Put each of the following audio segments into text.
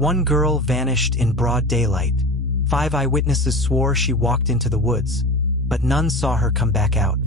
One girl vanished in broad daylight. 5 eyewitnesses swore she walked into the woods, but none saw her come back out.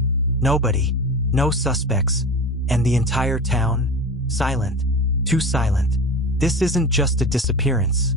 Nobody, no suspects, and the entire town, silent, too silent. This isn't just a disappearance.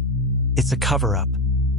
It's a cover-up.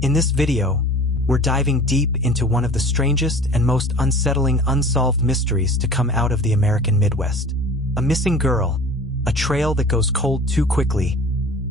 In this video, we're diving deep into one of the strangest and most unsettling unsolved mysteries to come out of the American Midwest. A missing girl, a trail that goes cold too quickly,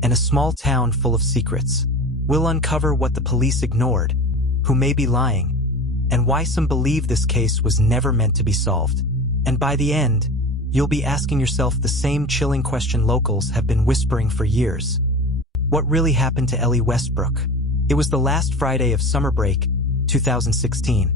and a small town full of secrets. We'll uncover what the police ignored, who may be lying, and why some believe this case was never meant to be solved. And by the end, you'll be asking yourself the same chilling question locals have been whispering for years. What really happened to Ellie Westbrook? It was the last Friday of summer break, 2016,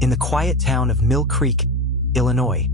in the quiet town of Mill Creek, Illinois.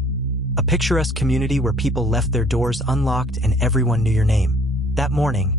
A picturesque community where people left their doors unlocked and everyone knew your name. That morning,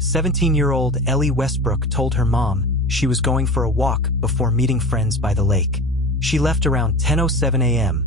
17-year-old Ellie Westbrook told her mom she was going for a walk before meeting friends by the lake. She left around 10:07 a.m.,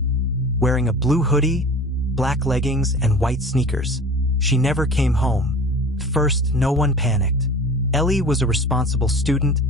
wearing a blue hoodie, black leggings, and white sneakers. She never came home. First, no one panicked. Ellie was a responsible student,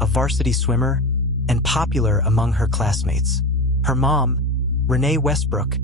a varsity swimmer, and popular among her classmates. Her mom, Renee Westbrook,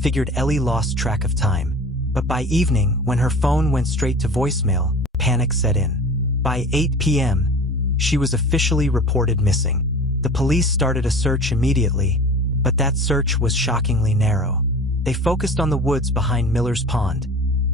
figured Ellie lost track of time. But by evening, when her phone went straight to voicemail, panic set in. By 8 p.m., she was officially reported missing. The police started a search immediately, but that search was shockingly narrow. They focused on the woods behind Miller's Pond,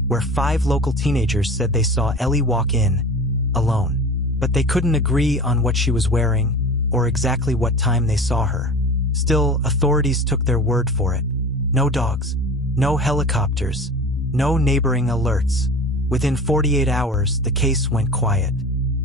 where 5 local teenagers said they saw Ellie walk in, alone. But they couldn't agree on what she was wearing or exactly what time they saw her. Still, authorities took their word for it. No dogs, no helicopters, no neighboring alerts. Within 48 hours, the case went quiet.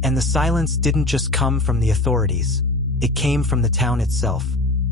And the silence didn't just come from the authorities. It came from the town itself.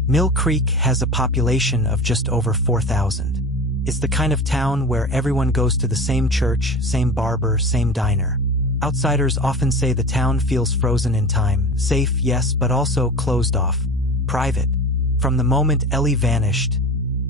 Mill Creek has a population of just over 4,000. It's the kind of town where everyone goes to the same church, same barber, same diner. Outsiders often say the town feels frozen in time, safe, yes, but also closed off, private. From the moment Ellie vanished,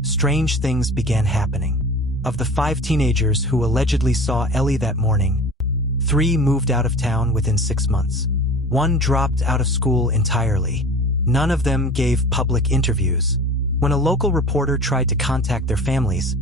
strange things began happening. Of the 5 teenagers who allegedly saw Ellie that morning, 3 moved out of town within 6 months. 1 dropped out of school entirely. None of them gave public interviews. When a local reporter tried to contact their families,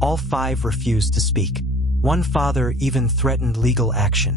all 5 refused to speak. One father even threatened legal action.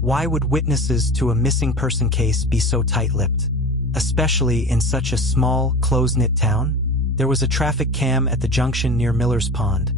Why would witnesses to a missing person case be so tight-lipped? Especially in such a small, close-knit town? There was a traffic cam at the junction near Miller's Pond,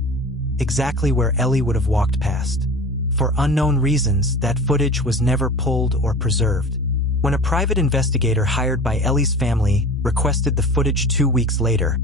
exactly where Ellie would have walked past. For unknown reasons, that footage was never pulled or preserved. When a private investigator hired by Ellie's family requested the footage 2 weeks later,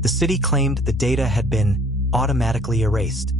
the city claimed the data had been automatically erased.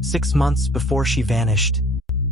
6 months before she vanished,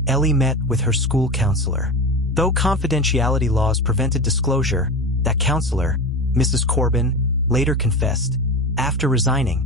Ellie met with her school counselor. Though confidentiality laws prevented disclosure, that counselor, Mrs. Corbin, later confessed, after resigning,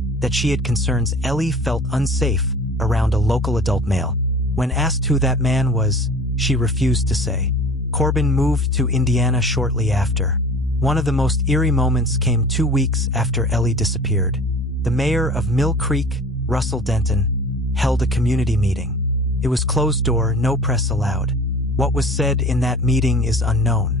that she had concerns Ellie felt unsafe around a local adult male. When asked who that man was, she refused to say. Corbin moved to Indiana shortly after. One of the most eerie moments came 2 weeks after Ellie disappeared. The mayor of Mill Creek, Russell Denton, held a community meeting. It was closed door, no press allowed. What was said in that meeting is unknown.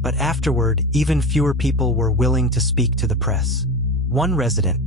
But afterward, even fewer people were willing to speak to the press. One resident,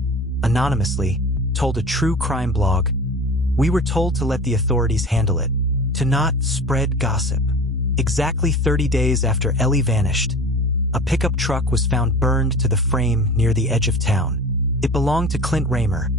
anonymously, told a true crime blog, "We were told to let the authorities handle it, to not spread gossip." Exactly 30 days after Ellie vanished, a pickup truck was found burned to the frame near the edge of town. It belonged to Clint Raymer,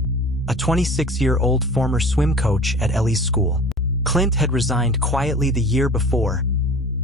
a 26-year-old former swim coach at Ellie's school. Clint had resigned quietly the year before,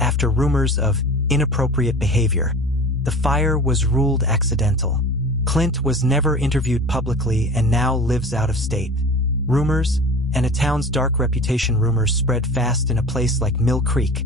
after rumors of inappropriate behavior. The fire was ruled accidental. Clint was never interviewed publicly and now lives out of state. Rumors, and a town's dark reputation, rumors spread fast in a place like Mill Creek.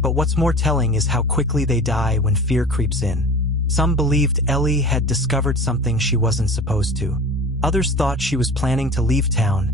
But what's more telling is how quickly they die when fear creeps in. Some believed Ellie had discovered something she wasn't supposed to. Others thought she was planning to leave town,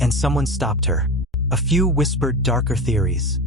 and someone stopped her. A few whispered darker theories,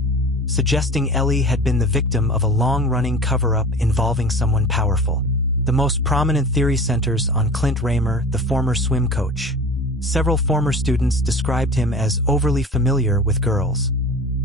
suggesting Ellie had been the victim of a long-running cover-up involving someone powerful. The most prominent theory centers on Clint Raymer, the former swim coach. Several former students described him as overly familiar with girls.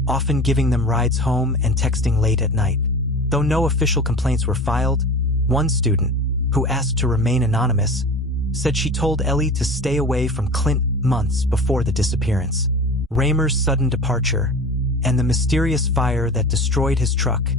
often giving them rides home and texting late at night. Though no official complaints were filed, one student, who asked to remain anonymous, said she told Ellie to stay away from Clint months before the disappearance. Raymer's sudden departure, and the mysterious fire that destroyed his truck,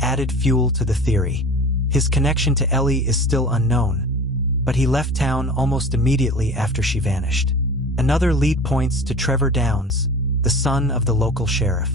added fuel to the theory. His connection to Ellie is still unknown, but he left town almost immediately after she vanished. Another lead points to Trevor Downs, the son of the local sheriff.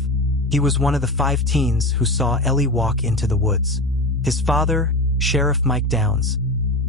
He was one of the 5 teens who saw Ellie walk into the woods. His father, Sheriff Mike Downs,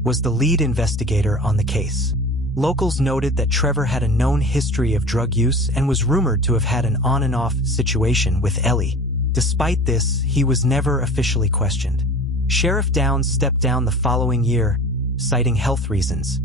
was the lead investigator on the case. Locals noted that Trevor had a known history of drug use and was rumored to have had an on-and-off situation with Ellie. Despite this, he was never officially questioned. Sheriff Downs stepped down the following year, citing health reasons,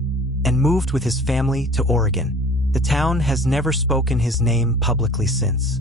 and moved with his family to Oregon. The town has never spoken his name publicly since.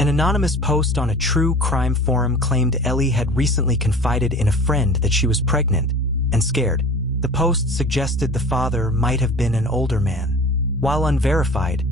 An anonymous post on a true crime forum claimed Ellie had recently confided in a friend that she was pregnant and scared. The post suggested the father might have been an older man. While unverified,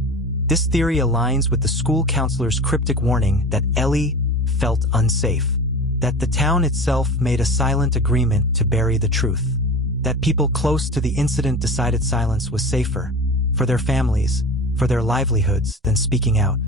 this theory aligns with the school counselor's cryptic warning that Ellie felt unsafe, that the town itself made a silent agreement to bury the truth, that people close to the incident decided silence was safer, for their families, for their livelihoods, than speaking out.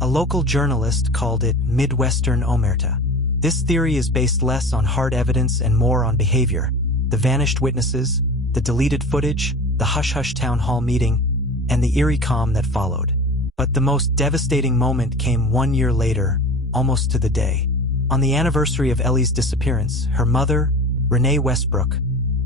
A local journalist called it Midwestern Omerta. This theory is based less on hard evidence and more on behavior. The vanished witnesses, the deleted footage, the hush-hush town hall meeting, and the eerie calm that followed. But the most devastating moment came 1 year later, almost to the day. On the anniversary of Ellie's disappearance, her mother, Ellie Westbrook,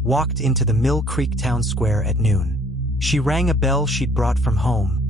walked into the Mill Creek town square at noon. She rang a bell she'd brought from home,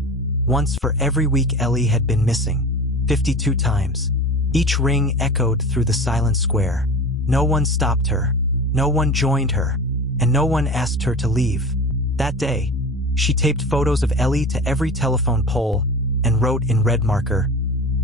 once for every week Ellie had been missing, 52 times. Each ring echoed through the silent square. No one stopped her, no one joined her, and no one asked her to leave. That day, she taped photos of Ellie to every telephone pole and wrote in red marker,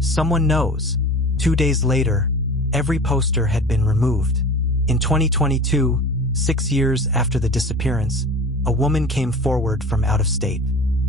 "Someone knows." 2 days later, every poster had been removed. In 2022, 6 years after the disappearance, a woman came forward from out of state.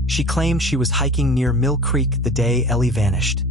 She claimed she was hiking near Mill Creek the day Ellie vanished,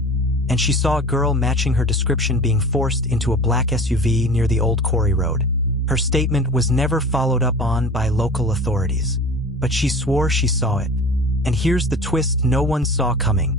and she saw a girl matching her description being forced into a black SUV near the old quarry road. Her statement was never followed up on by local authorities, but she swore she saw it. And here's the twist no one saw coming.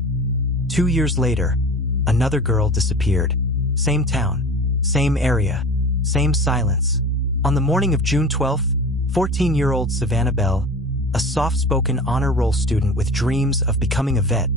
2 years later, another girl disappeared. Same town, same area, same silence. On the morning of June 12th, 14-year-old Savannah Bell, a soft-spoken honor roll student with dreams of becoming a vet,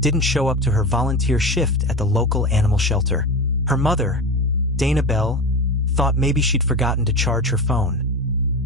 didn't show up to her volunteer shift at the local animal shelter. Her mother, Dana Bell, thought maybe she'd forgotten to charge her phone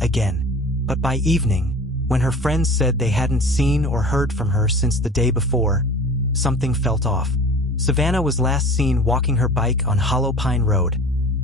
again. But by evening, when her friends said they hadn't seen or heard from her since the day before, something felt off. Savannah was last seen walking her bike on Hollow Pine Road,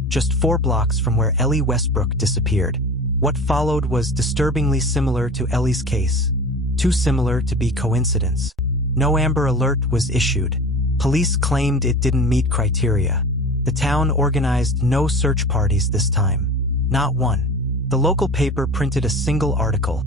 just 4 blocks from where Ellie Westbrook disappeared. What followed was disturbingly similar to Ellie's case, too similar to be coincidence. No Amber Alert was issued. Police claimed it didn't meet criteria. The town organized no search parties this time. Not one. The local paper printed a single article.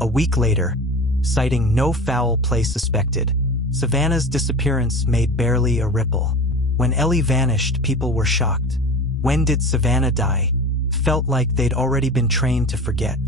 A week later, citing no foul play suspected, Savannah's disappearance made barely a ripple. When Ellie vanished, people were shocked. When did Savannah die? Felt like they'd already been trained to forget.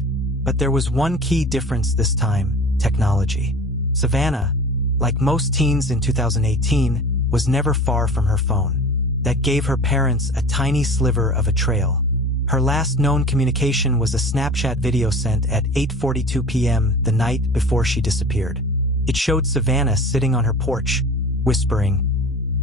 But there was one key difference this time: technology. Savannah, like most teens in 2018, was never far from her phone. That gave her parents a tiny sliver of a trail. Her last known communication was a Snapchat video sent at 8:42 p.m. the night before she disappeared. It showed Savannah sitting on her porch, whispering,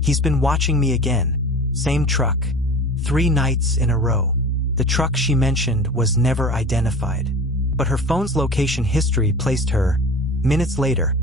"He's been watching me again. Same truck. 3 nights in a row." The truck she mentioned was never identified, but her phone's location history placed her, minutes later,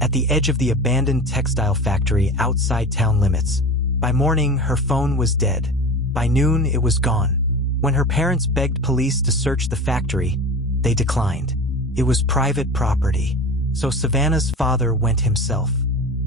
at the edge of the abandoned textile factory outside town limits. By morning, her phone was dead. By noon, it was gone. When her parents begged police to search the factory, they declined. It was private property. So Savannah's father went himself.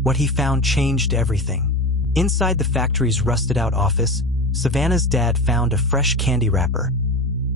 What he found changed everything. Inside the factory's rusted-out office, Savannah's dad found a fresh candy wrapper,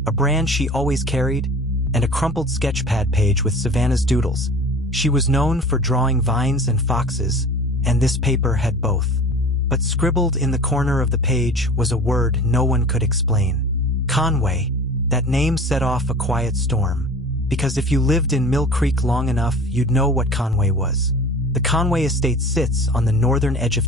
a brand she always carried, and a crumpled sketchpad page with Savannah's doodles. She was known for drawing vines and foxes, and this paper had both. But scribbled in the corner of the page was a word no one could explain. Conway. That name set off a quiet storm. Because if you lived in Mill Creek long enough, you'd know what Conway was. The Conway estate sits on the northern edge of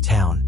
town.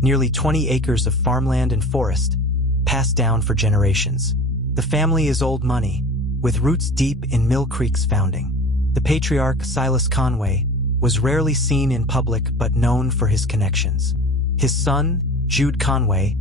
Nearly 20 acres of farmland and forest, passed down for generations. The family is old money, with roots deep in Mill Creek's founding. The patriarch, Silas Conway, was rarely seen in public but known for his connections. His son, Jude Conway,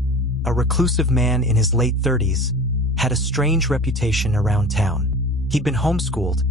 a reclusive man in his late 30s, had a strange reputation around town. He'd been homeschooled,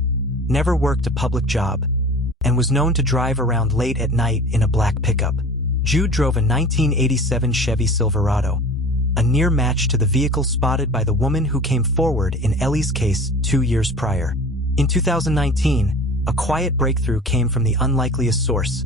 never worked a public job, and was known to drive around late at night in a black pickup. Jude drove a 1987 Chevy Silverado, a near match to the vehicle spotted by the woman who came forward in Ellie's case 2 years prior. In 2019, a quiet breakthrough came from the unlikeliest source,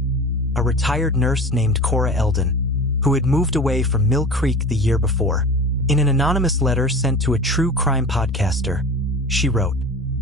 a retired nurse named Cora Eldon, who had moved away from Mill Creek the year before. In an anonymous letter sent to a true crime podcaster, she wrote,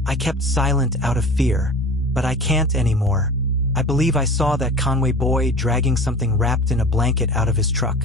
"I kept silent out of fear, but I can't anymore. I believe I saw that Conway boy dragging something wrapped in a blanket out of his truck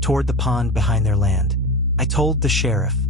toward the pond behind their land. I told the sheriff.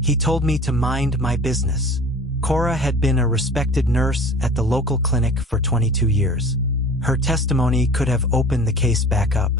He told me to mind my business." Cora had been a respected nurse at the local clinic for 22 years. Her testimony could have opened the case back up.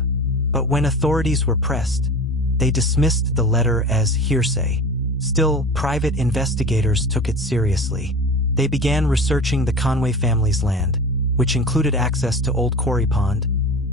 But when authorities were pressed, they dismissed the letter as hearsay. Still, private investigators took it seriously. They began researching the Conway family's land, which included access to Old Quarry Pond,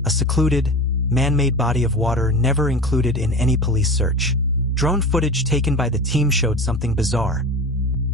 a secluded, man-made body of water never included in any police search. Drone footage taken by the team showed something bizarre.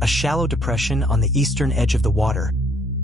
A shallow depression on the eastern edge of the water.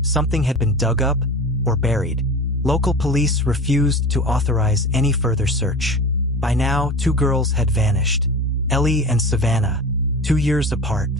Something had been dug up or buried. Local police refused to authorize any further search. By now, 2 girls had vanished. Ellie and Savannah, 2 years apart.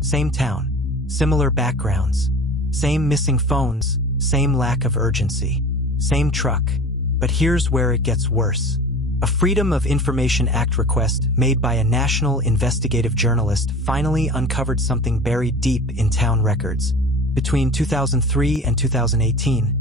Same town, similar backgrounds, same missing phones, same lack of urgency, same truck. But here's where it gets worse. A Freedom of Information Act request made by a national investigative journalist finally uncovered something buried deep in town records. Between 2003 and 2018,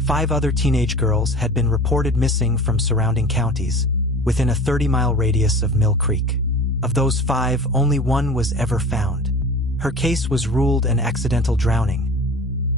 5 other teenage girls had been reported missing from surrounding counties, within a 30-mile radius of Mill Creek. Of those 5, only 1 was ever found. Her case was ruled an accidental drowning,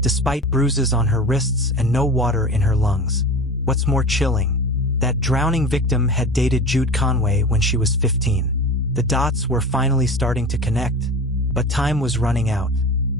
despite bruises on her wrists and no water in her lungs. What's more chilling, that drowning victim had dated Jude Conway when she was 15. The dots were finally starting to connect, but time was running out.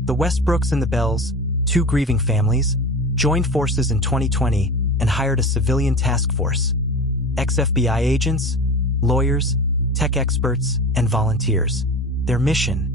The Westbrooks and the Bells, 2 grieving families, joined forces in 2020 and hired a civilian task force. Ex-FBI agents, lawyers, tech experts, and volunteers. Their mission?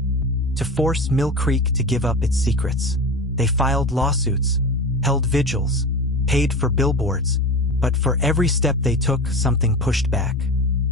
To force Mill Creek to give up its secrets. They filed lawsuits, held vigils, paid for billboards, but for every step they took, something pushed back.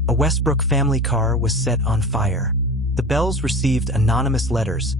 A Westbrook family car was set on fire. The Bells received anonymous letters,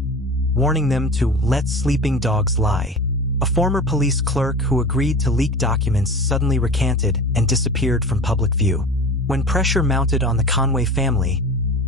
warning them to let sleeping dogs lie. A former police clerk who agreed to leak documents suddenly recanted and disappeared from public view. When pressure mounted on the Conway family,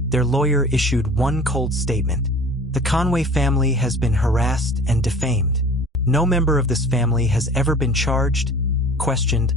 their lawyer issued one cold statement. The Conway family has been harassed and defamed. No member of this family has ever been charged, questioned,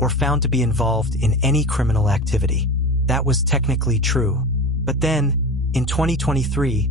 or found to be involved in any criminal activity. That was technically true. But then, in 2023,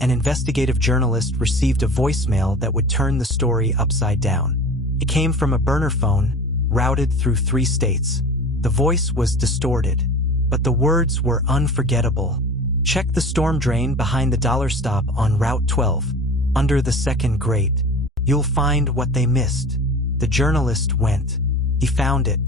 an investigative journalist received a voicemail that would turn the story upside down. It came from a burner phone, routed through 3 states. The voice was distorted, but the words were unforgettable. Check the storm drain behind the dollar stop on Route 12, under the second grate. You'll find what they missed. The journalist went. He found it.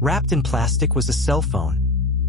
Wrapped in plastic was a cell phone.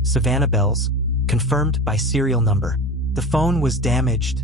Savannah Bell's, confirmed by serial number. The phone was damaged,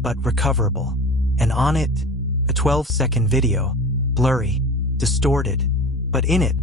but recoverable. And on it, a 12-second video. Blurry, distorted. But in it,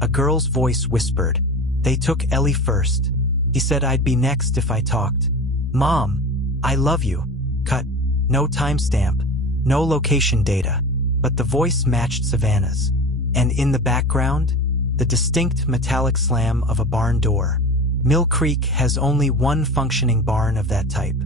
a girl's voice whispered, "They took Ellie first. He said I'd be next if I talked. Mom, I love you." Cut. No timestamp. No location data. But the voice matched Savannah's. And in the background, the distinct metallic slam of a barn door. Mill Creek has only one functioning barn of that type.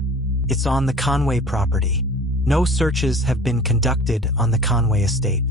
It's on the Conway property. No searches have been conducted on the Conway estate.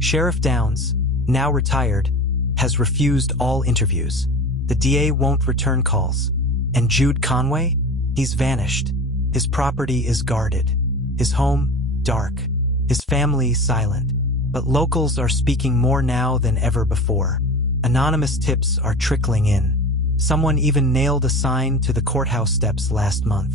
Sheriff Downs, now retired, has refused all interviews. The DA won't return calls. And Jude Conway? He's vanished. His property is guarded. His home, dark. His family, silent. But locals are speaking more now than ever before. Anonymous tips are trickling in. Someone even nailed a sign to the courthouse steps last month.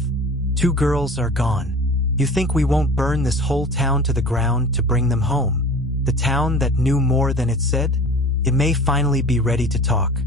2 girls are gone. You think we won't burn this whole town to the ground to bring them home? The town that knew more than it said? It may finally be ready to talk.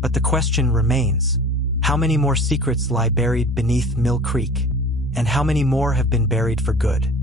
But the question remains. How many more secrets lie buried beneath Mill Creek? And how many more have been buried for good?